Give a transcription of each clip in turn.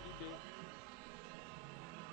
validé.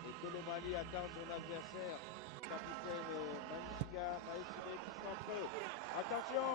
Et que le Mali attend son adversaire. Le capitaine Maniga va essayer du centre. Attention!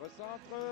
Recentre.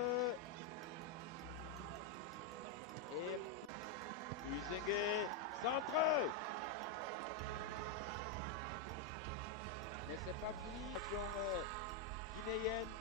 Et Uzengue. Centre! Mais c'est pas fini. Action guinéenne.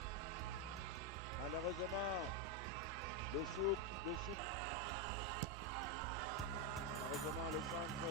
Malheureusement, le souk. Malheureusement, le centre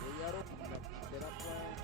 de Yaro, de la pointe.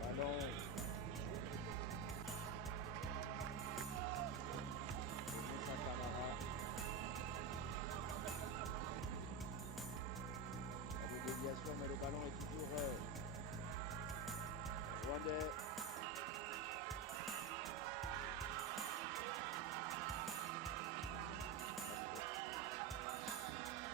Ballon. Moussa Camara. Il y a des déviations, mais le ballon est toujours rwandais.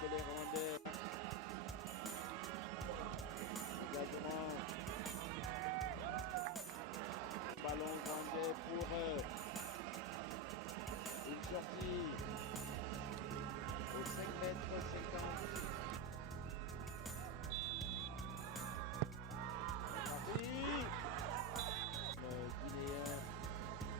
Que les Rwandais engagement ballon rwandais pour une sortie au 5 mètres 50. Parti le Guinéen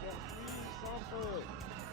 Percy centre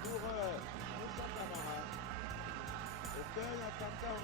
pour Moussa Camara. Aucun attaquant.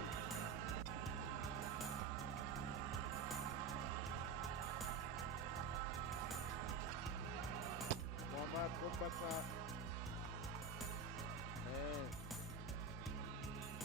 Mohamed Kompassa.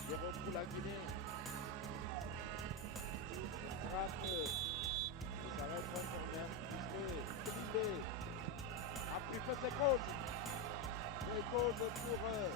0 pour la Guinée. Une frappe. Et ça va être un corner puisque Trimbé a pris fait ses causes. Les causes pour le Guinéen.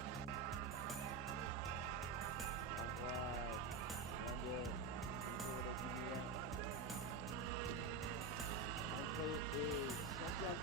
Entrée et sortie à 10.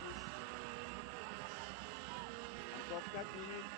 Encore 4 minutes.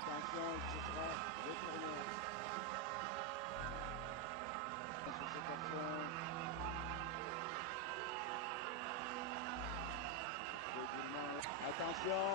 Attention, ce sera retourné. Sur cette action. Attention.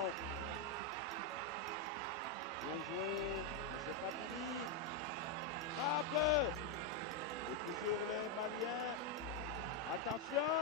Bien joué. Mais c'est pas fini. Frappe. Et toujours les Maliens. Attention.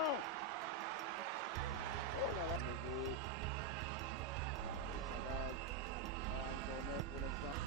Oh là là. Pour l'instant.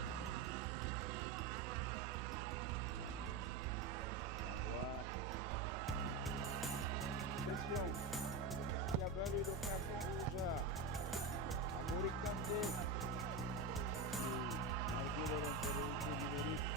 Question. Il y avait eu l'occasion rouge à Maurice Kanté. Malgré leur infériorité numérique.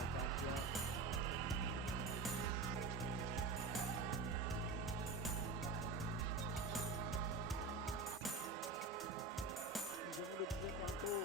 Attention. Je vous le disais tantôt.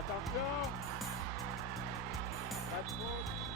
Attention! Pas de faute.